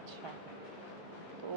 अच्छा, तो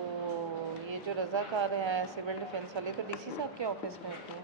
ये जो रज़ाकार हैं सिविल डिफेंस वाले, तो डीसी साहब के ऑफिस में होते हैं?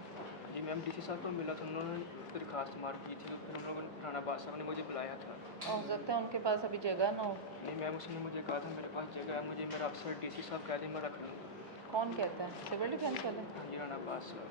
जी मैम, डीसी साहब को मिला था, उन्होंने दरख्वास्त मार की थी, तो फिर उन लोगों ने राना बाद साहब ने मुझे बुलाया था। हो सकता है उनके पास अभी जगह ना हो। नहीं मैम, उसने मुझे कहा था मेरे पास जगह है, मुझे मेरा अफसर डीसी साहब कह दें मैं रख लूँगा। कौन कहते हैं? सिविल डिफेंस वाले? हाँ जी, राना बाद साहब,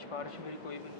सिफारिश मेरी कोई भी नहीं।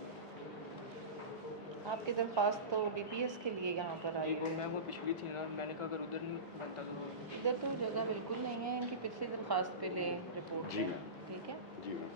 आपकी दरख्वास्त तो डीपीएस के लिए यहाँ पर आई जी वो है। मैम, वो पिछली थी ना, मैंने कहा अगर उधर नहीं बनता तो इधर तो जगह बिल्कुल नहीं है, इनकी पिछली दरख्वास्त पे ले रिपोर्ट जी है। मैम। ठीक है, जी मैम।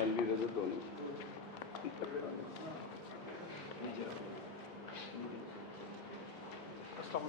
एलवी रजत दोनों। वालेकुम अस्सलाम।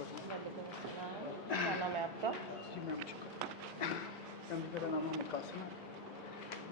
क्या नाम है आपका? जी मैम, शुक्र। मेरा नाम मोहम्मद कासिम है।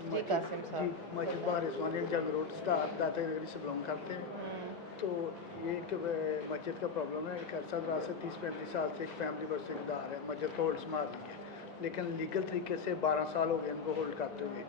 जी कासिम जी, साहब। मस्जिद बाहर रिजवानी जंग रोड दाता से बिलोंग करते हैं। तो ये एक मस्जिद का प्रॉब्लम है। एक अरसा दराज से 30-35 साल से एक फैमिली बरसदार है, मस्जिद को होल्ड मार ली है, लेकिन लीगल तरीके से 12 साल हो गए इनको होल्ड करते हुए।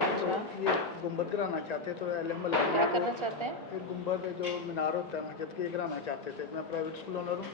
तो अच्छा, ये गुंबद कराना चाहते, तो एलएम क्या करना चाहते हैं? ये गुंबद जो मीनार होता है मस्जिद के, ये कराना चाहते थे। मैं प्राइवेट स्कूल ओनर हूँ,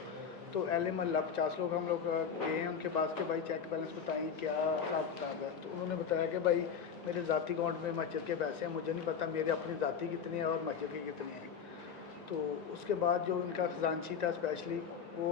तो एलएम 50 लोग हम लोग गए हैं उनके पास के, भाई चेक बैलेंस बताएं क्या हिसाब किताब है। तो उन्होंने बताया कि भाई मेरे ज़ाती अकाउंट में मस्जिद के पैसे हैं, मुझे नहीं पता मेरे अपनी ज़ाती कितनी है और मस्जिद की कितनी है। तो उसके बाद जो इनका खजानची था स्पेशली, वो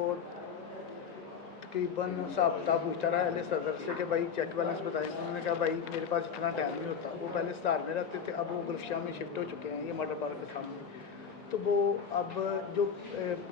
तकरीबन हिसाब किताब पूछता रहा एल सदर से कि भाई चेक बैलेंस बताएं। उन्होंने कहा भाई मेरे पास इतना टाइम नहीं होता। वो पहले सदार में रहते थे, अब वो गुलशाह में शिफ्ट हो चुके हैं, ये मॉडल पार्क के सामने। तो वो अब जो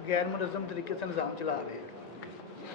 गैर मुनज़्ज़म तरीके से निज़ाम चला रहे हैं,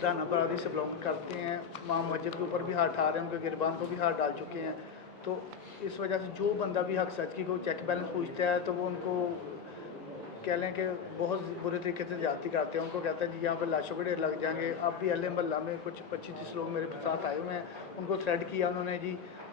दाना बरादरी से बिलोंग करते हैं, वहाँ मस्जिद के ऊपर भी हाथ उठा रहे हैं, उनके गिरबान को भी हाथ डाल चुके हैं। तो इस वजह से जो बंदा भी हक सच की कोई चेक बैलेंस पूछता है, तो वो उनको कह लें कि बहुत बुरे तरीके से जाती करते हैं। उनको कहते हैं जी यहाँ पर लाशों के ढेर लग जाएंगे। अब भी अहले मोहल्ला में कुछ 25-30 लोग मेरे साथ आए हुए हैं, उनको थ्रेड किया उन्होंने जी,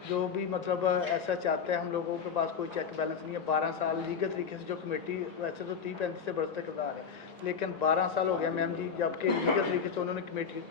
जो भी मतलब ऐसा चाहता है, हम लोगों के पास कोई चेक बैलेंस नहीं है। 12 साल लीगल तरीके से जो कमेटी, वैसे तो 30-35 से बरसते किरदार है, लेकिन 12 साल हो गया मैम जी, जबकि लीगल तरीके से उन्होंने कमेटी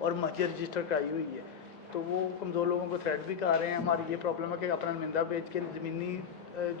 और मस्जिद रजिस्टर कराई हुई है। तो वो कमज़ोर लोगों को थ्रेट भी कर रहे हैं। हमारी ये प्रॉब्लम है कि अपना नुमाइंदा भेज के ज़मीनी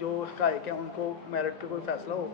जो हक़ाइक़ हैं उनको मेरिट पे कोई फ़ैसला हो,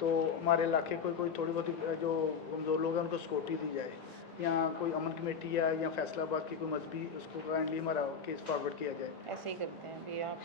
तो हमारे इलाके को कोई थोड़ी बहुत जो कमज़ोर लोग हैं उनको सिक्योरिटी दी जाए, या कोई अमन कमेटी है या फैसलाबाद की कोई मजहबी, उसको काइंडली हमारा केस फॉरवर्ड किया जाए। ऐसे ही करते हैं, अभी आप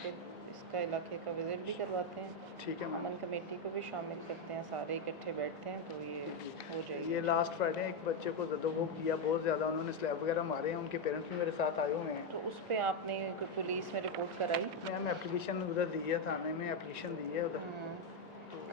इसका इलाके का विज़िट भी करवाते हैं, ठीक है मैम। अमन कमेटी को भी शामिल करते हैं, सारे इकट्ठे बैठते हैं तो ये हो ये जाएगी। लास्ट फ्राइडे एक बच्चे को जदोगो किया बहुत ज़्यादा, उन्होंने स्लैब वगैरह मारे हैं, उनके पेरेंट्स भी मेरे साथ आए हुए हैं। तो उस पे आपने कोई पुलिस में रिपोर्ट कराई? मैम एप्लीकेशन उधर दी है, थाने में एप्लीकेशन दी है उधर।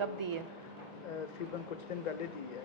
कब दी है? तकरीबन कुछ दिन पहले दी है।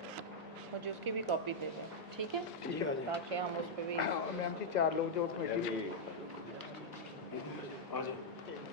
मुझे उसकी भी कॉपी दे दें, ठीक है? ठीक है ताकि हम उस पर भी मैम जी, 4 लोग जो कमेटी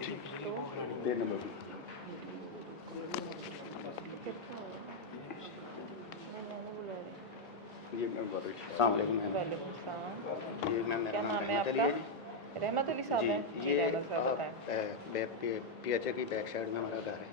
तो 3 नंबर में। ये मैम अस्सलामुअलैकुम मैम। वालेकुम सलाम। जी मैम, मेरा क्या नाम नाम है रहमत अली आपका? है जी। रहमत अली साहब हैं जी? ये रहमत साहब बताएं। PHA की बैक साइड में हमारा घर है।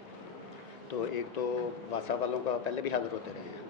तो एक तो वासा वालों का पहले भी हाजिर होते रहे हैं,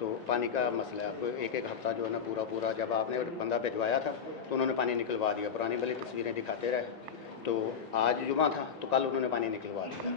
तो पानी का मसला है। आपको एक हफ़्ता जो है ना पूरा जब आपने बंदा भिजवाया था तो उन्होंने पानी निकलवा दिया, पुरानी वाली तस्वीरें दिखाते रहे। तो आज जुमा था तो कल उन्होंने पानी निकलवा दिया।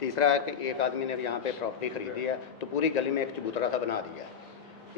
तीसरा है कि एक आदमी ने यहाँ पे प्रॉपर्टी ख़रीदी है तो पूरी गली में एक चबूतरा सा बना दिया।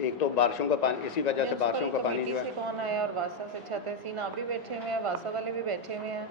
एक तो बारिशों का पानी, इसी वजह से बारिशों का पानी जो है। से कौन आया और वासा से? अच्छा, तहसीन आप भी बैठे हुए हैं, वासा वाले भी बैठे हुए हैं।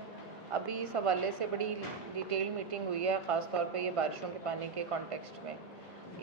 अभी इस हवाले से बड़ी डिटेल मीटिंग हुई है, ख़ास तौर पे ये बारिशों के पानी के कॉन्टेक्स्ट में।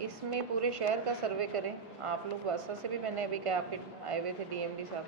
इसमें पूरे शहर का सर्वे करें आप लोग। वासा से भी मैंने अभी कहा, आपके आए हुए थे DMD साहब,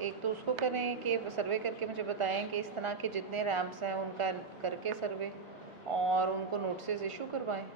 एक तो उसको करें कि सर्वे करके मुझे बताएं कि इस तरह के जितने रैम्प्स हैं उनका करके सर्वे, और उनको नोटिस इशू करवाएं,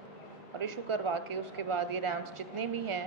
और इशू करवा के उसके बाद ये रैम्प्स जितने भी हैं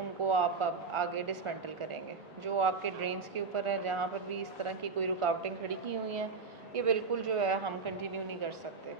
उनको आप अब आगे डिसमेंटल करेंगे। जो आपके ड्रेन्स के ऊपर है, जहाँ पर भी इस तरह की कोई रुकावटें खड़ी की हुई हैं, ये बिल्कुल जो है हम कंटिन्यू नहीं कर सकते।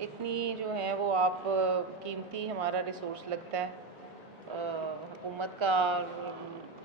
इतनी जो है वो आप कीमती हमारा रिसोर्स लगता है, हुकूमत का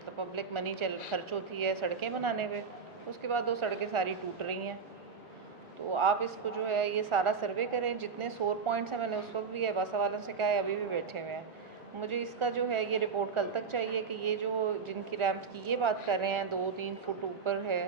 तो पब्लिक मनी खर्च होती है सड़कें बनाने पे, उसके बाद वो सड़कें सारी टूट रही हैं। तो आप इसको जो है ये सारा सर्वे करें, जितने सोर पॉइंट्स हैं, मैंने उस वक्त भी वासा वालों से कहा है, अभी भी बैठे हुए हैं। मुझे इसका जो है ये रिपोर्ट कल तक चाहिए कि ये जो जिनकी रैम्प की ये बात कर रहे हैं 2-3 फुट ऊपर है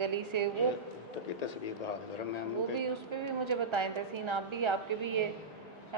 गली से, वो तक ये तस्वीर बहाल कर मैम वो भी उस पर भी मुझे बताएं। तहसीन आप भी, आपके भी ये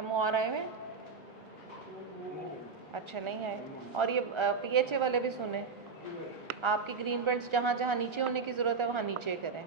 MOR आए हुए हैं? अच्छे नहीं आए। और ये PHA वाले भी सुने, आपकी ग्रीन बेल्ट्स जहाँ जहाँ नीचे होने की ज़रूरत है वहाँ नीचे करें।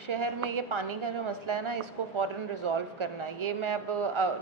शहर में ये पानी का जो मसला है ना, इसको फ़ौरन रिज़ॉल्व करना है। ये मैं अब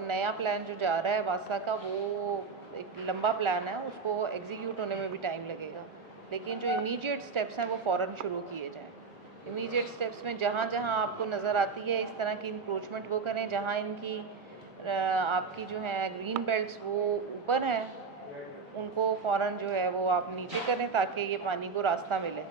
नया प्लान जो जा रहा है वासा का, वो एक लंबा प्लान है, उसको एग्जीक्यूट होने में भी टाइम लगेगा, लेकिन जो इमीडिएट स्टेप्स हैं वो फ़ौरन शुरू किए जाएँ। इमीडिएट स्टेप्स में जहाँ जहाँ आपको नज़र आती है इस तरह की इंक्रोचमेंट वो करें, जहाँ इनकी आपकी जो है ग्रीन बेल्ट्स वो ऊपर हैं उनको फ़ौरन जो है वो आप नीचे करें, ताकि ये पानी को रास्ता मिले।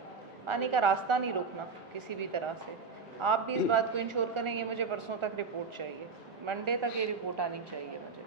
पानी का रास्ता नहीं रोकना किसी भी तरह से। आप भी इस बात को इंश्योर करें, ये मुझे परसों तक रिपोर्ट चाहिए, मंडे तक ये रिपोर्ट आनी चाहिए मुझे।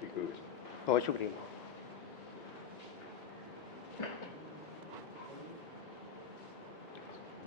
ठीक है बहुत शुक्रिया।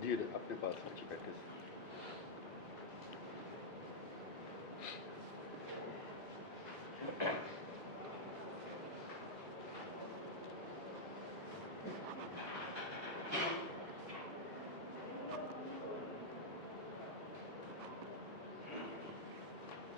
जी अपने पास अच्छी प्रैक्टिस।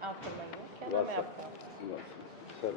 आप फरमाइए, क्या नाम है आपका? सर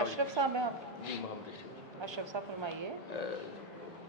अशरफ साहब है आप? जी मोहम्मद रशीद। अशरफ साहब फरमाइए।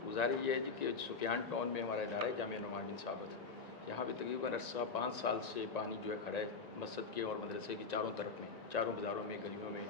गुजारिश ये है जी कि सुफियान टाउन में हमारा इदारा है जामिया नुमान बिन साबित। यहाँ पे तकरीबन अरसा 5 साल से पानी जो है खड़ा है मस्जिद के और मदरसे की चारों तरफ में, चारों बाज़ारों में, गलियों में,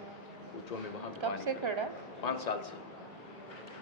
कूचों में, वहाँ पे कब पानी से खड़ा है? 5 साल से।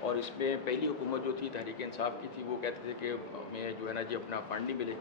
और इसमें पहली हुकूमत जो थी तहरीक इंसाफ की थी, वो कहते थे कि हमें जो है ना जी अपना फ़ंड नहीं मिले।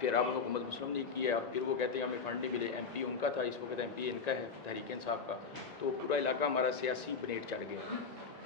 फिर अब हुकूमत मुस्लिम ने की है, अब फिर वो कहते हैं हमें फ़ंड नहीं मिले। MP उनका था, इस वक्त MP इनका है तहरीक इंसाफ का। तो पूरा इलाका हमारा सियासी ब्लेड चढ़ गया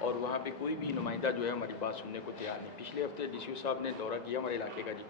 और वहाँ पे कोई भी नुमाइंदा जो है हमारी बात सुनने को तैयार नहीं। पिछले हफ्ते DCO साहब ने दौरा किया हमारे इलाके का जी,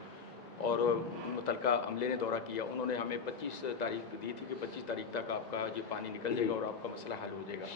और मुतलका अमले ने दौरा किया। उन्होंने हमें 25 तारीख दी थी कि 25 तारीख तक आपका ये पानी निकल जाएगा और आपका मसला हल हो जाएगा।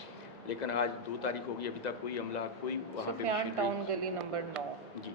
लेकिन आज 2 तारीख हो गई, अभी तक कोई अमला, कोई वहाँ पे सुफियान टाउन गली नंबर 9। जी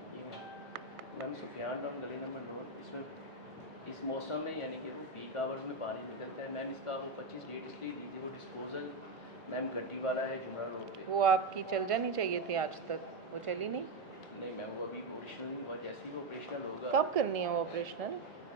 मैम सुफियान टाउन गली नंबर 9, इसमें इस मौसम में यानी कि वो पीक आवर्स में पानी निकलता है। मैम इसका वो 25 डेट इसलिए दी थी, वो डिस्पोजल मैम गट्टी वाला है जुमरा रोड पे। वो आपकी चल जानी चाहिए थी आज तक, वो चली नहीं। नहीं मैम वो अभी ऑपरेशनल नहीं हुआ, जैसे ही वो ऑपरेशनल होगा। कब करनी है वो ऑपरेशनल?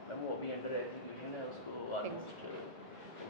मैम वो अभी अंडर एग्जीक्यूशन है, उसको ऑलमोस्ट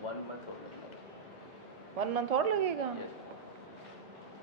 1 मंथ हो गया। 1 मंथ और लगेगा?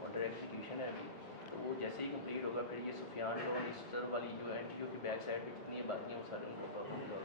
अंडर एग्जीक्यूशन है अभी, तो वो जैसे ही कंप्लीट होगा फिर ये सुफियान टाउन इस तरफ वाली जो NTO की बैक साइड में जितनी है बाकी वो सारे उनको प्रॉब्लम होगा।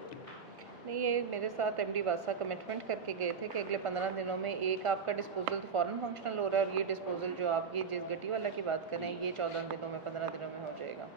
नहीं, ये मेरे साथ MD वासा कमिटमेंट करके गए थे कि अगले 15 दिनों में एक आपका डिस्पोजल तो फ़ौरन फंक्शनल हो रहा है, और ये डिस्पोजल जो आप ये जिस गट्टी वाला की बात कर रहे हैं ये 14 दिनों में, 15 दिनों में हो जाएगा।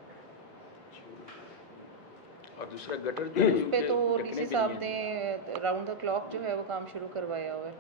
और दूसरा गटर उस पे तो DC साहब ने राउंड द क्लॉक जो है वो काम शुरू करवाया हुआ है।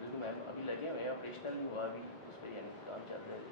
बिल्कुल मैम अभी लगे हुए हैं, ऑपरेशनल नहीं हुआ अभी उस पर, यानी काम चल रहा है।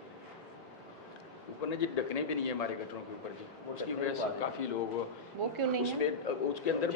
ऊपर ने जी ढकने भी नहीं है हमारे गटरों के ऊपर जी, उसकी वजह से काफ़ी लोग वो क्यों नहीं है? उसमें उसके अंदर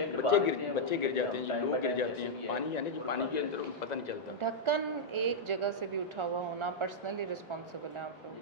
बच्चे गिर जाते हैं जी, लोग गिर जाते हैं। पानी है ना जी, पानी के अंदर पता नहीं चलता। ढक्कन एक जगह से भी उठा हुआ होना पर्सनली रिस्पॉन्सिबल है आप लोग।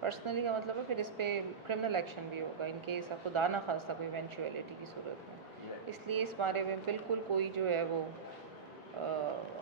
पर्सनली का मतलब है फिर इस पे क्रिमिनल एक्शन भी होगा इन केस खुदा ना खास्ता कोई इवेंचुअलिटी की सूरत में। इसलिए इस बारे में बिल्कुल कोई जो है वो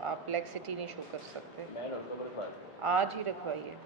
आप लेक्सिटी नहीं शो कर सकते। मैं रखवा आज ही रखवाइए,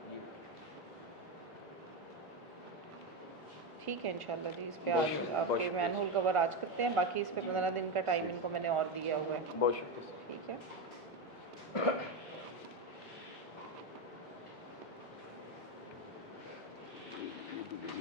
ठीक है इंशाल्लाह जी। इस पे आज आपके मैनहोल कवर आज करते हैं, बाकी इस पे 15 दिन का टाइम इनको मैंने और दिया हुआ है। बहुत शुक्रिया। ठीक है।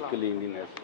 क्लीनलीनेस।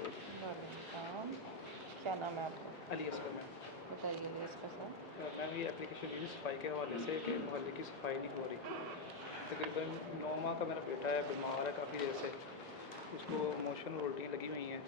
क्या नाम है आपका? अली असगर मैम। बताइए इसका सर। मैम ये एप्लीकेशन हुई सफाई के हवाले से कि मोहल्ले की सफाई नहीं हो रही। तकरीबन 9 माह का मेरा बेटा है, बीमार है काफ़ी देर से, उसको मोशन और उल्टियाँ लगी हुई हैं।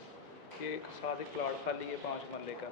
ये एक साथ एक प्लाट खाली है 5 मरले का,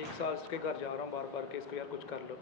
1 साल इसके घर जा रहा हूँ बार बार के इसको यार कुछ कर लो,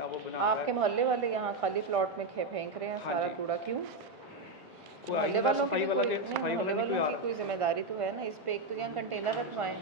ना वो बना आपके मोहल्ले वाले यहाँ खाली प्लॉट में फेंक रहे हैं हाँ सारा जी। कूड़ा, क्यों? कोई मोहल्ले आएगा वालों सफाई की वाला कोई के सफाई वाला नहीं कोई आ की रहा। कोई जिम्मेदारी तो है ना इस पे। एक तो यहाँ कंटेनर रखवाएं,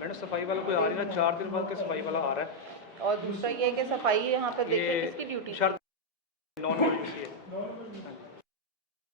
मैडम सफाई वाला कोई आ रही ना, 4 दिन बाद के सफाई वाला आ रहा है। और दूसरा ये है कि सफाई यहाँ पर देखिए ये किसकी ड्यूटी शर्त नॉन पॉलिसी है।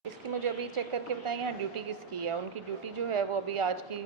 इसकी मुझे अभी चेक करके बताएं यहाँ ड्यूटी किसकी है। उनकी ड्यूटी जो है वो अभी आज की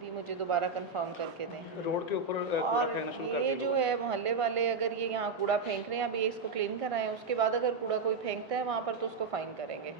भी मुझे दोबारा कंफर्म करके दें। रोड के ऊपर कूड़ा और फेंकना शुरू कर ये दिया जो है मोहल्ले वाले अगर ये यहाँ कूड़ा फेंक रहे हैं अभी इसको क्लीन कराएं, उसके बाद अगर कूड़ा कोई फेंकता है वहाँ पर तो उसको फ़ाइन करेंगे।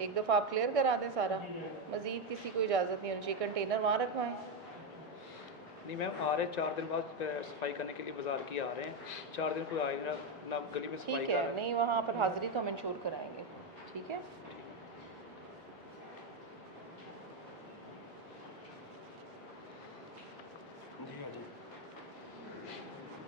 एक दफ़ा आप क्लियर करा दें सारा, मज़ीद किसी को इजाज़त नहीं होनी चाहिए। कंटेनर वहाँ रखवाएं। नहीं मैम आ रहे हैं 4 दिन बाद सफाई करने के लिए बाजार की आ रहे हैं, 4 दिन कोई आए ना गली में सफाई ठीक कर है, रहा है। नहीं वहाँ पर हाज़िरी तो हम इंश्योर कराएंगे, ठीक है।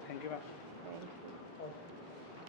Thank you ma'am.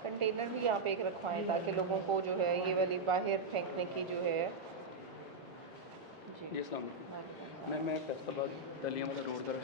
कंटेनर भी आप एक रखवाएं ताकि लोगों को जो है ये वाली बाहर फेंकने की जो है जी। ये सामने मैं फैसलाबाद दलिया वाला रोड पर है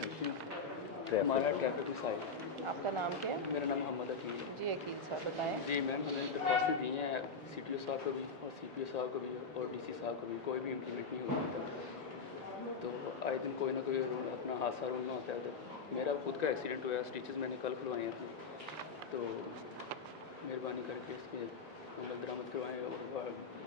हमारा ट्रैफिक साइड। आपका नाम क्या है? मेरा नाम मोहम्मद अकील है। जी अकील साहब बताएं। जी मैम हमने दरख्वास्तें दी हैं CTO साहब को भी और CPO साहब को भी और DC साहब को भी, कोई भी इम्प्लीमेंट नहीं हो पाता। तो आए दिन कोई ना कोई अपना हादसा रोना होता है। तो मेरा खुद का एक्सीडेंट हुआ, स्टिचेस मैंने कल खुलवाए थे, तो मेहरबानी करके इसके अमल दरामद करवाएँ और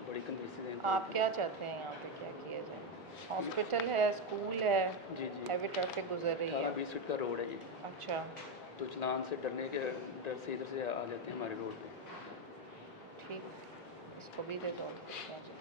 बड़ी कन्वेंसेज हैं। आप क्या चाहते हैं यहाँ पे क्या किया जाए? हॉस्पिटल है, स्कूल है, जी हैवी ट्रैफिक गुजर रही है। 18-20 फीट का रोड है ये, अच्छा तो चलान से डर से इधर से आ जाते हैं हमारे रोड पे। ठीक, इसको भी रिजॉल्व किया जाए,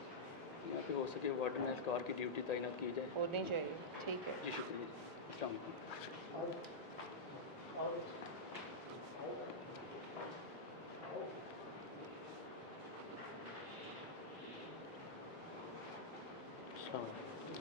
यहाँ पे हो सके वार्ड में कार की ड्यूटी तैनात की जाए। होनी चाहिए, ठीक है। जी शुक्रिया जी, अस्सलाम वालेकुम।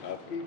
आपकी मैं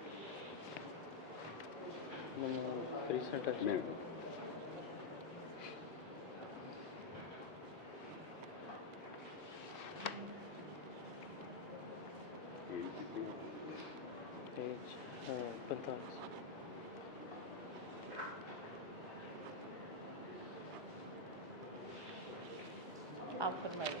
आप फरमाइए।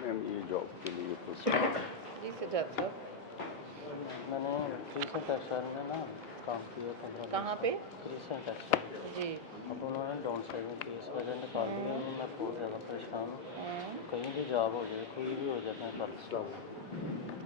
मैम ये जॉब के लिए फर्स्ट जी सजाद साहब मैंने रिसेंट एक्शन में ना काम किया 15 कहाँ पे? Recent action. जी अब उन्होंने डाउन साइड की इस वजह निकाल दिया। मैं बहुत ज़्यादा परेशान हूँ। हम्म, कहीं भी जॉब हो जाए, कोई भी हो जाए, मैं कर सकता हूँ।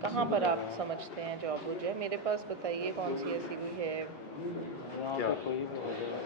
कहाँ पर आप समझते हैं जॉब हो जाए? मेरे पास बताइए कौन सी ऐसी कोई है, यहाँ पे कोई भी हो जाए,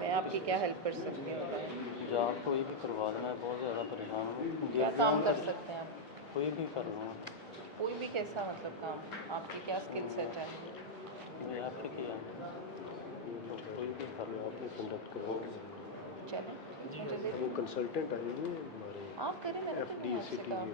मैं आपकी क्या हेल्प कर सकती हूँ बताएं। जॉब कोई भी करवा दे, मैं बहुत ज़्यादा परेशान हूँ। क्या काम कर सकते हैं आप? कोई भी करवा, कोई भी कैसा मतलब काम, आपकी क्या स्किल सेट है? मैं आपसे किया कोई भी करवा आपने कंडक्ट करवा। चलें मुझे दे वो कंसल्टेंट आए हुए हैं हमारे आप करें, मैंने तो नहीं आपसे FDACT काम।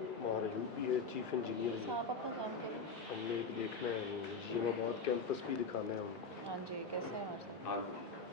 हमारा यूपी है, चीफ इंजीनियर बस है। आप अपना काम करें। हमने एक देखना है, वो जियाबाद कैंपस भी दिखाना है उनको। हाँ जी कैसे हैं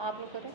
आप लोग करें,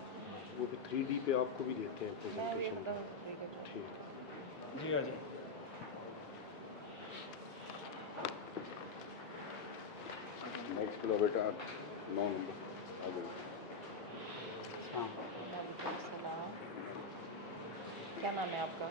वो भी 3D पे आपको भी देते हैं मैं अभी प्रेजेंटेशन। एकदम ठीक है। जी हाँ जी। नेक्स्ट किलोमीटर 9 नंबर आगे। वालेकुम सलाम। क्या नाम है आपका?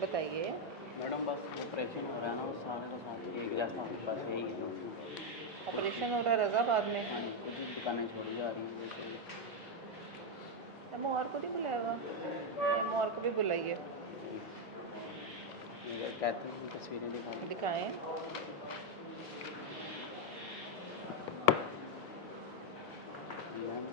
बताइए। मैडम बस ऑपरेशन हो रहा है ना, वो सारे का साथ एक जैसा बस यही है। ऑपरेशन हो रहा है रज़ाबाद में? हाँ जी, कुछ दुकानें छोड़ी जा रही हैं जैसे MOR को नहीं बुलाया हुआ? MOR को भी बुलाइए, कहते हैं तस्वीरें दिखाई। दिखाएं।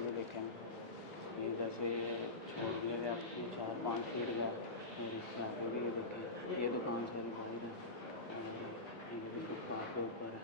ये देखें, ये जैसे छोड़ दिया गया 4-5 फीट गया मेरी स्नैप भी। ये देखें, ये दुकान सारी बहुत है, ये भी फुटपाथ के ऊपर है,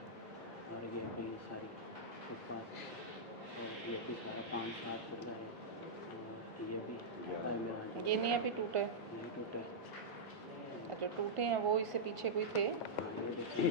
और ये भी सारी फुटपाथ, और ये भी सारा 5-7 फुट है, और ये भी ये नहीं अभी टूटा है? ये टूटे। अच्छा टूटे हैं वो, इससे पीछे कोई थे? ये देखिए,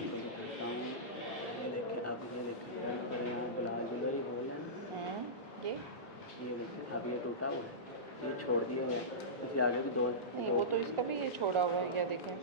ये देखिए आप, ये देखिए यहाँ गुलाल जुलाई बोल रहे हैं। ये देखिए अब ये टूटा हुआ है, ये छोड़ दिया हुआ है, इसके आगे भी दो नहीं वो तो इसका भी ये छोड़ा हुआ है, या देखें।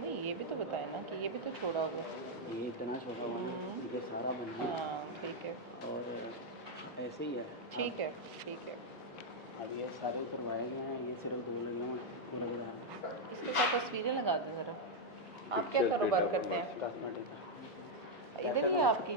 नहीं ये भी तो बताएं ना कि ये भी तो छोड़ा हुआ है। ये इतना छोटा हुआ है, ये सारा बन गया। हाँ ठीक है, और ऐसे ही है। ठीक है ठीक है। अब ये सारे करवाए गए हैं, ये सिर्फ 2 लगे हुए हैं पूरा बता। इसके साथ तस्वीरें लगा दें ज़रा। आप क्या कारोबार करते हैं? कॉस्मेटिक का इधर ही है आपकी?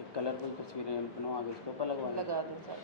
एक कलरफुल तस्वीरें बनवा के इसके ऊपर लगवा लगा दें सर।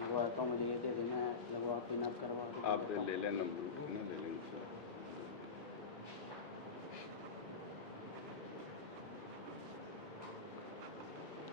लगवा तो मुझे ये दे देना है, लगवा पिन अप करवा के आप ले लें नंबर ना ले लेंगे सर।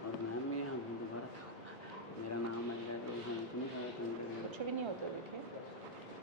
और मैम ये हम दोबारा मेरा नाम है तो हम तो नहीं कहा कुछ भी नहीं होता, देखिए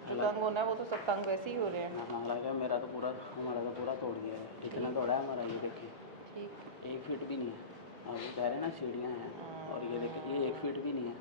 जो तंग होना है वो तो सब तंग वैसे ही हो रहे हैं। हालांकि मेरा तो पूरा, हमारा तो पूरा तोड़ दिया है, इतना तोड़ा है हमारा। ये देखिए ठीक 1 फीट भी नहीं है। आप वो कह रहे हैं ना सीढ़ियाँ हैं, और ये देखिए ये 1 फीट भी नहीं है।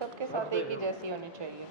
सबके साथ एक ही जैसी होनी चाहिए,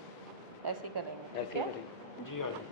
ऐसे ही करेंगे, ठीक ऐसे है? करें। जी हाँ जी।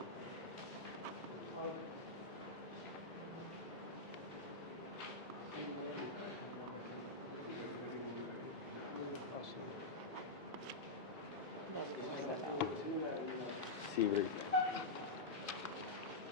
सीवरेज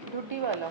ड्यूटी वाला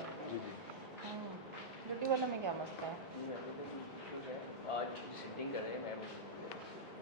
ड्यूटी वाला में क्या मसला है? आज सिटिंग कर रहे हैं मैम,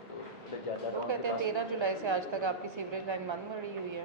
तो उधर ज़्यादा वो कहते हैं 13 जुलाई से आज तक आपकी सीवरेज लाइन बंद पड़ी हुई है।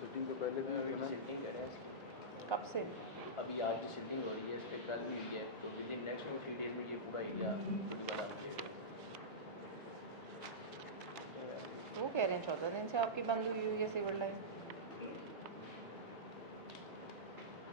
सेटिंग तो पहले भी हुई ना। सिटिंग कर रहे हैं कब से? अभी, आज जो सिटिंग हो रही है इस पर कल भी हुई है, तो विद इन नेक्स्ट 2 3 डेज में ये पूरा एरिया वाला वो कह रहे हैं 14 दिन से आपकी बंद हुई हुई है सीवर लाइन।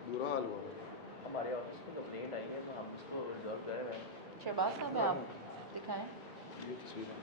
बुरा हाल हुआ है। हमारे ऑफिस में कंप्लेंट आई है, तो हम इसको रिजॉल्व कर रहे हैं। शहबाज साहब आप दिखाएं। ये तस्वीर है।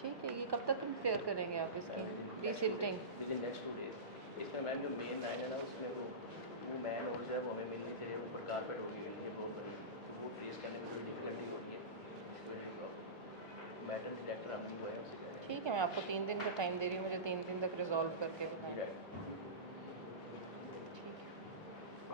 ठीक है, ये कब तक क्लियर करेंगे आप इसकी desilting? With in next 2 days. इसमें मैम जो मेन लाइन है ना, उसमें वो मैन होल जो है वो हमें मिलनी चाहिए, ऊपर कारपेट होगी मिलनी है, वो ट्रेस करने में थोड़ी डिफिकल्टी होती है। मैटर डिटेक्टर हमने जो है उससे कह रहे हैं। ठीक है, मैं आपको 3 दिन का टाइम दे रही हूँ, मुझे 3 दिन तक रिजॉल्व करके बताएं। ठीक है।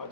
आज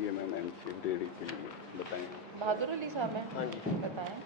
ये मैम एनसी डेयरी के लिए बताएं। बहादुर अली साहब हैं? हाँ जी बताएं।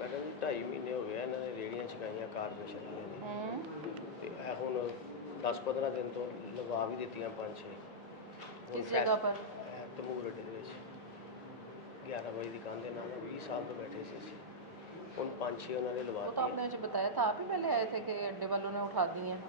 मैडम जी 2.5 महीने हो गए इन्होंने रेहड़ियाँ चकाइयाँ कारपोरेशन ਦੀਆਂ ਹੁਣ 10-15 ਦਿਨ ਤੋਂ ਲਗਵਾ ਵੀ ਦਿੱਤੀਆਂ 5-6। किस जगह पर? ਤਮੂਰ ਅੱਡੇ ਦੇ ਵਿੱਚ 11 ਵਜੇ ਦੀ ਕੰਧ ਦੇ ਨਾਲ 20 ਸਾਲ ਤੋਂ ਬੈਠੇ ਸੀ ਅਸੀਂ, ਹੁਣ 5-6 ਉਹਨਾਂ ਨੇ ਲਵਾ वो तो ਦਿੱਤੀਆਂ। आपने मुझे बताया था, आप ही पहले आए थे कि अड्डे वालों ने उठा दी हैं?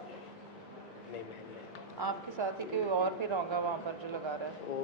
नहीं मैं नहीं आया। आपके साथ ही कोई और फिर होगा वहाँ पर जो लगा रहा है? वो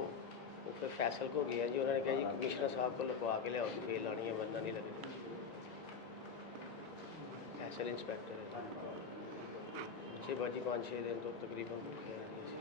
फिर फैसल को गया जी, उन्होंने कहा जी कमिश्नर साहब को लगवा के लियाओ तो फेल आनी है वरना नहीं लगेगी। फैसल इंस्पैक्टर है जी बाजी 5-6 दिन तो तकरीबन भुखे हैं जी,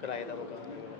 किराए का मकान है मेरा।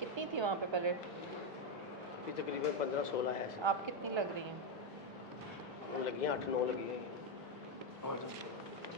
कितनी थी वहाँ पे पहले? ये तकरीबन 15-16 है ऐसे। आप कितनी लग रही हैं? वो लगी हैं 8-9 लगी हैं।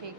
ठीक।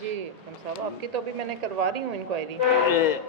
जी साहब, आपकी तो अभी मैंने करवा रही हूँ इंक्वायरी।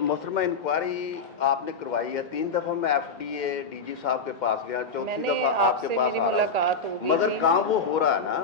मोहतरमा इंक्वायरी आपने करवाई है, 3 दफ़ा मैं FDA DG साहब के पास गया, चौथी दफ़ा आपके पास मेरी मुलाकात हो गई, मगर काम वो हो रहा है ना,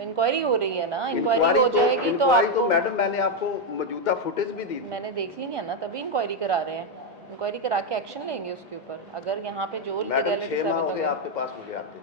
इंक्वायरी हो रही है ना, इंक्वायरी हो जाएगी तो आपको मैडम मैंने आपको मौजूदा फुटेज भी दी थी, मैंने देख ली है ना, तभी इंक्वायरी करा रहे हैं। इंक्वायरी करा के एक्शन लेंगे उसके ऊपर। अगर यहाँ पे जो मैडम 6 माह हो गए आपके पास मुझे आते,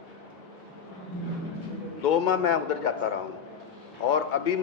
2 माह मैं उधर जाता रहा हूँ, और अभी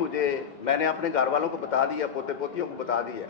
मैंने अपने घर वालों को बता दिया, पोते पोतियों को बता दिया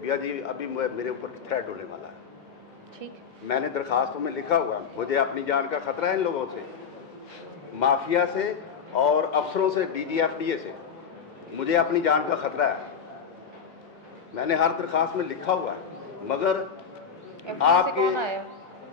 भैया जी अभी मेरे ऊपर थ्रेट होने वाला है। ठीक, मैंने दरखास्तों में लिखा हुआ मुझे अपनी जान का खतरा है इन लोगों से, माफिया से और अफसरों से, DG FDA से मुझे अपनी जान का खतरा है। मैंने हर दरखास्त में लिखा हुआ है, मगर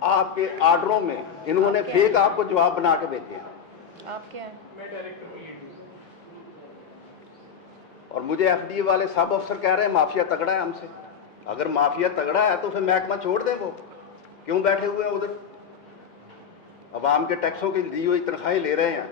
आपके आर्डरों में इन्होंने फेक आपको जवाब बना के भेजे हैं। आप क्या है? और मुझे FDA वाले सब अफसर कह रहे हैं माफिया तगड़ा है हमसे। अगर माफिया तगड़ा है तो फिर महकमा छोड़ दें, वो क्यों बैठे हुए हैं उधर, अवाम के टैक्सों की दी हुई तनख्वाहें ले रहे हैं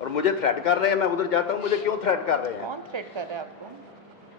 और मुझे थ्रेट कर रहे हैं। मैं उधर जाता हूँ, मुझे क्यों थ्रेट कर रहे हैं? कौन थ्रेट कर रहा है आपको?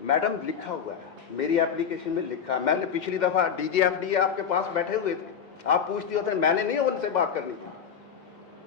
मैडम लिखा हुआ है, मेरी एप्लीकेशन में लिखा है। मैंने पिछली दफ़ा DG FDA आपके पास बैठे हुए थे, आप पूछती होते, मैंने नहीं उनसे बात करनी थी,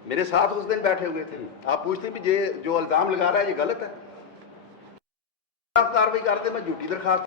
मेरे साथ उस दिन बैठे हुए थे। आप पूछते भी ये जो इल्ज़ाम लगा रहा है ये गलत है, आप कार्रवाई करते, मैं झूठी दरखास्त।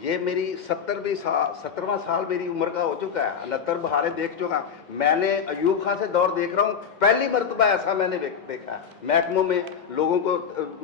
ये मेरी 17वां साल मेरी उम्र का हो चुका है, 69 बहारें देख चुका। मैंने अयूब खान से दौर देख रहा हूँ, पहली मरतबा ऐसा मैंने देखा है। महकमों में लोगों को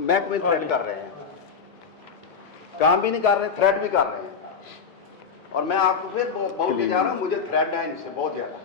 महकमे थ्रेट कर रहे हैं। काम भी नहीं कर रहे, थ्रेट भी कर रहे हैं। और मैं आपको फिर बोल के जा रहा हूँ, मुझे थ्रेट है इनसे बहुत ज़्यादा।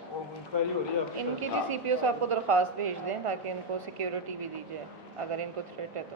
इनके जी सीपीओ साहब को दरख्वास्त भेज दें ताकि इनको सिक्योरिटी भी दी जाए अगर इनको थ्रेट है तो।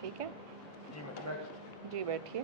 ठीक है जी, बैठिए।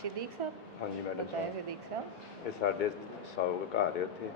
सिद्दीक साहब। हाँ जी मैडम बताएं सिद्दीक साहब। ये साढ़े 100 घर है उत्थे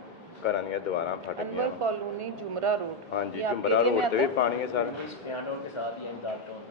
घर ਦੀਆਂ ਦੀਵਾਰਾਂ ਫਟ अनवर गईਆਂ कॉलोनी जुमरा रोड। हाँ जी ये आपके जुमरा एरिया में रोड ਤੇ ਵੀ आता है? ਪਾਣੀ ਹੈ ਸਾਰਾ सुफियान रोड के साथ ही इमदाद टाउन।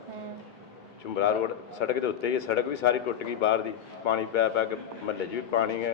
जुमरा रोड सड़क ਦੇ ਉੱਤੇ ਹੀ ਸੜਕ ਵੀ ਸਾਰੀ ਟੁੱਟ ਗਈ ਬਾਹਰ ਦੀ ਪਾਣੀ ਪੈ ਪੈ ਕੇ ਮਹੱਲੇ 'ਚ ਵੀ ਪਾਣੀ ਹੈ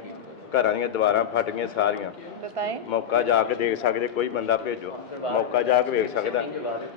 ਘਰਾਂ ਦੀਆਂ ਦੀਵਾਰਾਂ ਫਟ ਗਈਆਂ ਸਾਰੀਆਂ बताएं। ਮੌਕਾ ਜਾ ਕੇ ਦੇਖ ਸਕਦੇ ਕੋਈ ਬੰਦਾ ਭੇਜੋ ਮੌਕਾ ਜਾ ਕੇ ਵੇਖ ਸਕਦਾ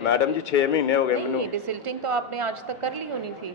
मैडम जी 6 महीने हो गए नहीं मैनू डिसिल्टिंग तो आपने आज तक कर ली होनी थी।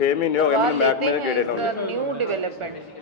6 महीने हो गए मैनू लेते महकमे के गेड़े लाउंदे न्यू डेवलपमेंट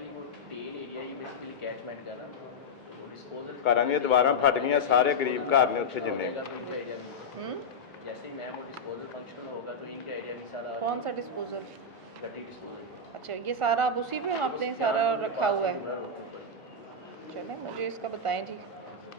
ਘਰਾਂ ਦੀਆਂ ਦੀਵਾਰਾਂ ਫਟ ਗਈਆਂ ਸਾਰੇ ਗਰੀਬ ਘਰ ਨੇ ਉੱਥੇ ਜਿੰਨੇ जैसे ही मैम वो डिस्पोजल फंक्शन होगा तो इनके आइडिया भी सारा कौन सा डिस्पोजल? गड्डी डिस्पोजल। अच्छा ये सारा अब उसी पे आपने सारा रखा हुआ है। चलें मुझे इसका बताएं जी।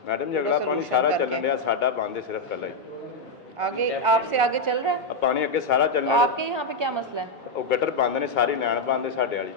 मैडम जी अगला पानी सारा चलन रहा साडा बंद है सिर्फ कल ही आगे आपसे आगे चल रहा है? अब पानी अगे सारा तो चलना आपके यहाँ पे क्या मसला है? ਉਹ ਗਟਰ ਬੰਦ ਨੇ ਸਾਰੀ ਲੈਣ ਬੰਦ ਸਾਡੇ ਵਾਲੀ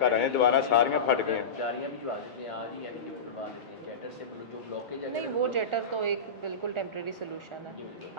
ਘਰਾਂ ਦੀਆਂ ਦੀਵਾਰਾਂ ਸਾਰੀਆਂ ਫਟ ਗਈਆਂ गाड़ियाँ भिजवा देते हैं आज ही यानी कि खुलवा देते हैं जेटर से जो ब्लॉकेज है। नहीं वो जेटर तो एक बिल्कुल टेम्प्रेरी सोल्यूशन है।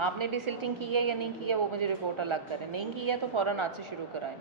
आपने डिसिल्टिंग की है या नहीं की है वो मुझे रिपोर्ट अलग करें। नहीं की है तो फ़ौरन आज से शुरू कराएं।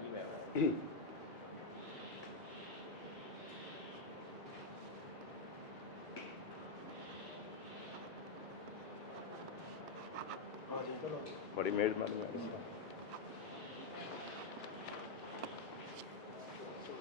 बड़ी मेहरबानी मैडम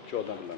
14 नंबर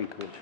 इंक्रोच।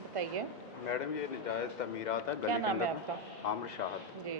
बताइए मैडम ये नजायज़ तमीरात है क्या गली के नाम है अंदर आपका? आमिर शाहत। जी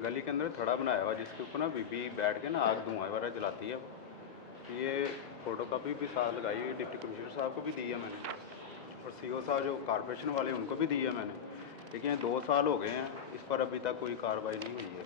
गली के अंदर थड़ा बनाया हुआ जिसके ऊपर ना बीबी बैठ के ना आग धुआं वगैरह जलाती है। ये फोटो कॉपी भी साथ लगाई हुई डिप्टी कमिश्नर साहब को भी दी है मैंने और सीओ साहब जो कॉरपोरेशन वाले उनको भी दी है मैंने। लेकिन 2 साल हो गए हैं इस पर अभी तक कोई कार्रवाई नहीं हुई है।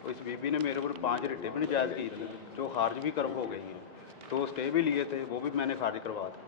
तो इस बीबी ने मेरे ऊपर 5 रिटें भी नजायज़ की थी जो खारिज भी कर हो गई हैं। तो स्टे भी लिए थे वो भी मैंने खारिज करवा था।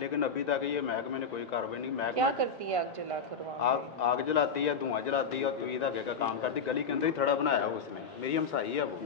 लेकिन अभी तक ये महकमे ने कोई कार्रवाई नहीं। क्या करती है आग जलाकर वहाँ? आग जलाती है, धुआं जलाती है और तवीद आगे का काम करती। गली के अंदर ही थड़ा बनाया है उसने, मेरी हमसाई है वो।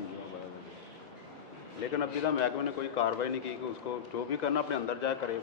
लेकिन अभी तक महकमे ने कोई कार्रवाई नहीं की कि उसको जो भी करना अपने अंदर जाए करे।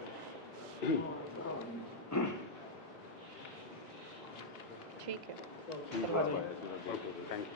ठीक है थैंक यू।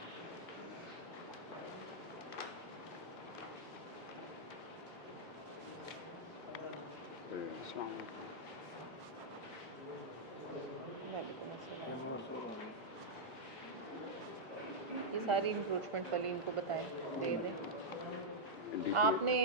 ये सारी इंक्रोचमेंट वाली इनको बताएं दे दें। आपने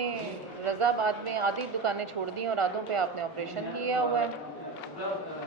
रज़ाबाद में आधी दुकानें छोड़ दी और आधों पे आपने ऑपरेशन किया हुआ है।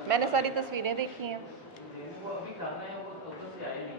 मैंने सारी तस्वीरें देखी हैं।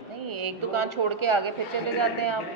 नहीं एक दुकान छोड़ के आगे फिर चले जाते हैं आप।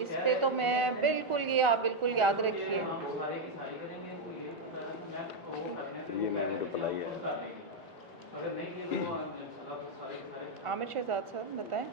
इस पे तो मैं बिल्कुल ये आप बिल्कुल याद रखिए। ये मैंने रिप्लाई है। आमिर शहजाद साहब बताएं।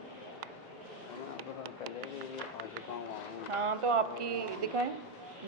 पहले भी आ चुका हूँ। हाँ तो आपकी दिखाएं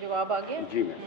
जवाब आ गया। जी मैम।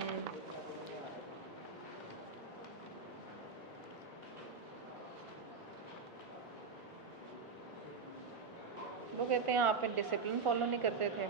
वो कहते हैं आप डिसिप्लिन फॉलो नहीं करते थे।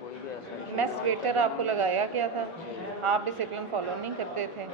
कोई भी ऐसा मेस वेटर आपको लगाया गया था, आप डिसिप्लिन फॉलो नहीं करते थे।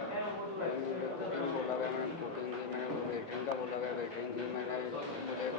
बोला गया मैंने कुकिंग की, मैंने वेटरिंग का बोला गया वेटरिंग की, मैंने मुझे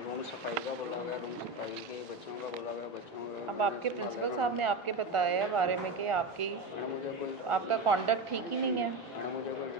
रूम सफाई का बोला गया रूम सफाई की, बच्चों का बोला गया बच्चों का। अब आपके प्रिंसिपल साहब ने आपके बताया बारे में कि आपकी मुझे कोई आपका कॉन्डक्ट ठीक ही नहीं है। मैंने मुझे कोई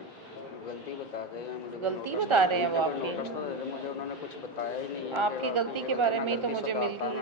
गलती बताते हैं मुझे गलती बता रहे हैं वो आपकी। नोटिस तो देते मुझे उन्होंने कुछ बताया ही नहीं है। आपकी गलती के बारे में ही तो मुझे मिल गई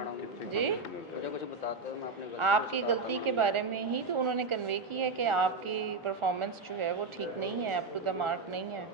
जी। मुझे कुछ बताते हैं मैं अपनी आपकी गलती के बारे में ही तो उन्होंने कन्वे किया है कि आपकी परफॉर्मेंस जो है वो ठीक नहीं है, अप टू द मार्क नहीं है।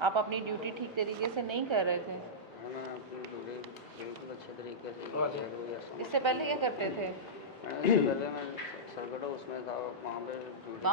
आप अपनी ड्यूटी ठीक तरीके से नहीं कर रहे थे। मैं अपनी ड्यूटी बिल्कुल अच्छे तरीके से। इससे पहले क्या करते थे? इससे पहले मैं सरगटा उसमें था वहाँ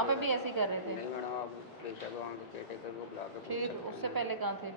पे भी ऐसे ही कर रहे थे। नहीं मैडम आप बेशक वहाँ के केयरटेकर को बुला के फिर उससे पहले कहाँ थे?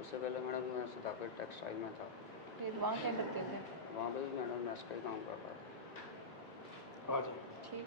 उससे पहले मैडम मैं सदाकत टेक्सटाइल में था। फिर वहाँ क्या करते थे? वहाँ पे भी मैडम मैस का ही काम करता था। ठीक।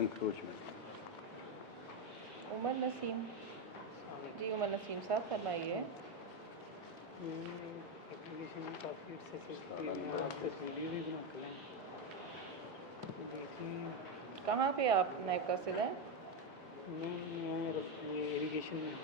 इंक्रोचमेंट। उमर नसीम जी, उमर नसीम साहब फरमाइए। एप्लीकेशन काफ़ी अच्छे से वीडियो भी बना कर देखिए। कहाँ पे आप नायब कासिद हैं? मैं ये इरिगेशन में,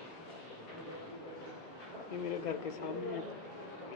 ये मेरे घर के सामने है।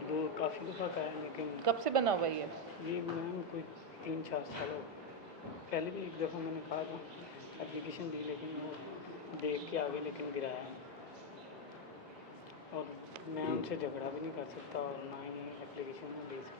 दो काफ़ी दफ़ा का है, लेकिन कब से बना हुआ ये? ये मैम कोई 3-4 साल हो गए। पहले भी एक दफ़ा मैंने कहा था एप्लीकेशन दी, लेकिन वो देख के आगे लेकिन गिराया। और मैं उनसे झगड़ा भी नहीं कर सकता और ना ही एप्लीकेशन में दे सकता।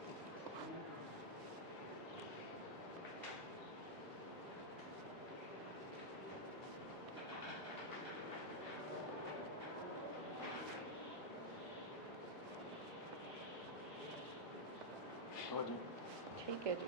ठीक है जी,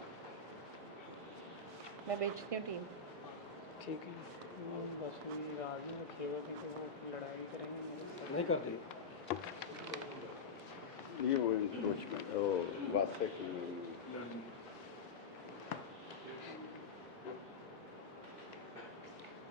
मैं भेजती हूँ टीम। ठीक है, वो बस वही राज में रखिएगा कि वो लड़ाई करेंगे नहीं कर दी ये वो इंक्रोचमेंट वो वास्ते की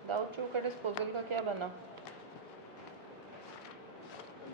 दाऊद चौक का डिस्पोजल का क्या बना?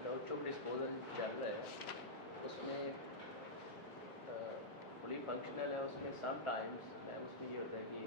दाऊद चौक डिस्पोजल चल रहा है, उसमें फुली फंक्शनल है। उसमें सम टाइम्स मैम उसमें ये होता है कि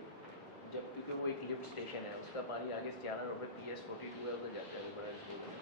जब, क्योंकि वो एक लिफ्ट स्टेशन है, उसका पानी आगे से जाना रोड पे PS42 है, उधर जाता है वो बड़ा डिस्पोजल।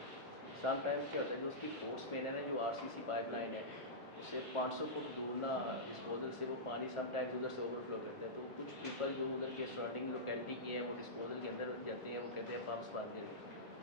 सम टाइम्स क्या होता है, जो उसकी फोर्स मेन है ना, जो RCC पाइपलाइन है, उससे 500 फुट दूर ना डिस्पोजल से वो पानी सम टाइम्स उधर से ओवरफ्लो करता है। तो कुछ पीपल जो उधर के सराउंडिंग लोकेलिटी के हैं, वो डिस्पोजल के अंदर जाते हैं, वो कहते हैं पम्प्स बंद करें।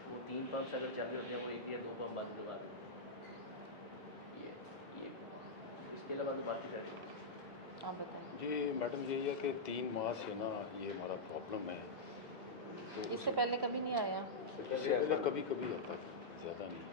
वो 3 पम्प्स अगर चल रहे होते हैं, वो 1 या 2 पम्प बंद करवा देते हैं। ये इसके अलावा तो बाकी रहते हैं। आप बताएं। जी मैडम, यही है कि 3 माह से ना ये हमारा प्रॉब्लम है। तो इससे पहले कभी नहीं आया? पहले कभी कभी आता है, ज़्यादा नहीं।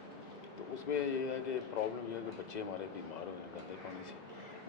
तो उसमें ये है कि प्रॉब्लम ये है कि बच्चे हमारे बीमार हो रहे हैं गंदे पानी से,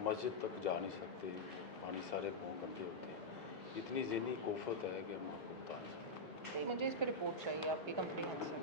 मस्जिद तक जा नहीं सकते, पानी सारे पाँव गंदे होते हैं। इतनी ज़हनी कोफत है कि हम आपको बता नहीं सकते। नहीं, मुझे इस पर रिपोर्ट चाहिए आपकी कंप्रीहेंसिव।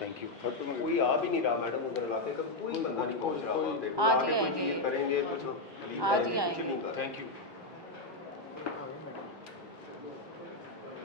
Thank you. कोई आ भी नहीं रहा मैडम उधर इलाके का, कोई बंदा नहीं पहुंच रहा वहाँ पे। आज ही आके कोई आएंगे। चीज़ करेंगे, कुछ आज ही कुछ आएंगे। नहीं कर। Thank you.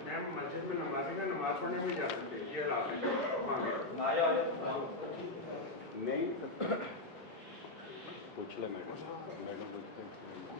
मैम मस्जिद में नमाज़ी का नमाज पढ़ने में जा सकते हैं, ये हालात है। नहीं पूछ ले मैडम, मैडम पूछते हैं।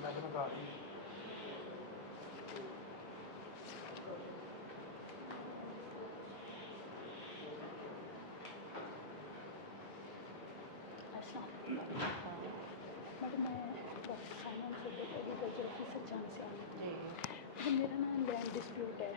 मैडम मैं डॉक्टर साइमन से एग्रीकल्चर ऑफिसर झांसी जी। मेरा ना लैंड डिस्प्यूट है,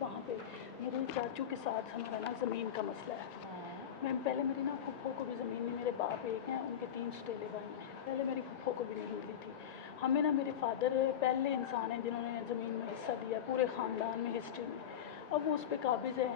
वहाँ पे मेरे चाचू के साथ हमारा ना ज़मीन का मसला है। मैम पहले मेरी ना फुफ्फो को भी ज़मीन नहीं, मेरे बाप एक हैं, उनके 3 सौतेले भाई हैं। पहले मेरी फुफ्फो को भी नहीं मिली थी। हमें ना मेरे फादर पहले इंसान हैं जिन्होंने ज़मीन में हिस्सा दिया पूरे ख़ानदान में, हिस्ट्री में। अब वो उस पर काबिज़ है।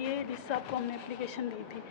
ये जिस साहब को हमने एप्लीकेशन दी थी,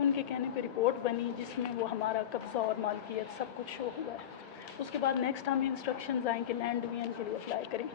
उनके कहने पे रिपोर्ट बनी जिसमें वो हमारा कब्ज़ा और मालकियत सब कुछ शो हुआ है। उसके बाद नेक्स्ट हमें इंस्ट्रक्शंस आए कि लैंड डिवीजन के लिए अप्लाई करें,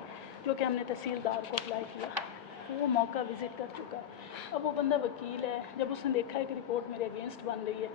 जो कि हमने तहसीलदार को अप्लाई किया। वो मौका विज़िट कर चुका है। अब वो बंदा वकील है, जब उसने देखा है कि रिपोर्ट मेरे अगेंस्ट बन रही है,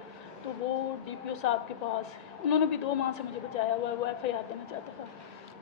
तो वो DPO साहब के पास, उन्होंने भी 2 माह से मुझे बचाया हुआ है, वो FIR देना चाहता था।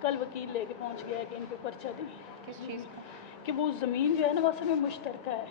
कल वकील लेके पहुंच गया है कि इन पे पर्चा दें। किस चीज़ का? कि वो ज़मीन जो है ना, वास्तव में मुश्तरका है।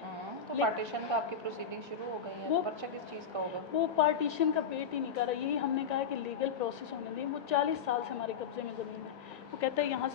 तो पार्टीशन का आपकी प्रोसीडिंग शुरू हो गई है, तो पर्चा किस चीज़ का होगा? वो पार्टीशन का वेट ही नहीं कर रहा। यही हमने कहा है कि लीगल प्रोसेस होने दें। वो 40 साल से हमारे कब्जे में ज़मीन है। वो कहता है यहाँ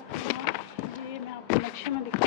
ये मैं आपको नक्शे में दिखा,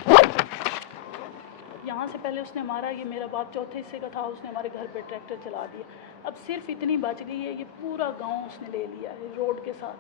यहाँ से पहले उसने हमारा, ये मेरा बाप चौथे हिस्से का था, उसने हमारे घर पे ट्रैक्टर चला दिया। अब सिर्फ इतनी बच गई है, ये पूरा गांव उसने ले लिया है रोड के साथ,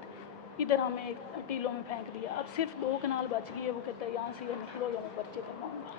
इधर हमें टीलों में फेंक दिया। अब सिर्फ 2 कनाल बच गई है। वो कहता है यहाँ से ये निकलो या मैं पर्चे करवाऊँगा।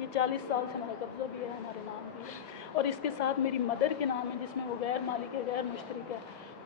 ये 40 साल से हमारा कब्ज़ा भी है, हमारे नाम भी है, और इसके साथ मेरी मदर के नाम है जिसमें वो गैर मालिक है, गैर मुश्तरिक है,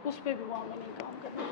उस पर भी वो हमें नहीं काम कर रहे।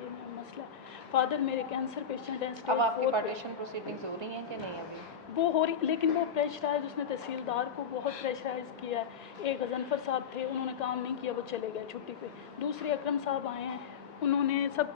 ये मेरा मसला है। फादर मेरे कैंसर पेशेंट हैं। अब आपकी पार्टीशन प्रोसीडिंग्स हो रही हैं कि नहीं अभी? वो हो रही, लेकिन वो प्रेशराइज, उसने तहसीलदार को बहुत प्रेशराइज़ किया है। एक गजनफर साहब थे, उन्होंने काम नहीं किया, वो चले गए छुट्टी पे। दूसरे अकरम साहब आए हैं, उन्होंने सब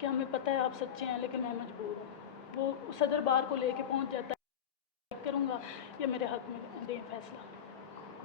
कि हमें पता है आप सच्चे हैं, लेकिन मैं मजबूर हूँ। वो सदर बार को लेके पहुँच जाता है, करूँगा या मेरे हक में दें फैसला।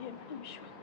ये मेरा इशू है।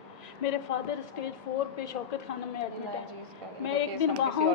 मेरे फादर स्टेज 4 पे शौकत खाना में एडमिट है। मैं एक दिन वहाँ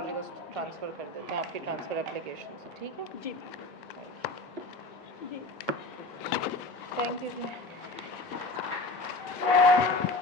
ट्रांसफ़र कर देते हैं आपकी ट्रांसफ़र एप्लीकेशन से, ठीक है? जी जी, थैंक यू जी। है।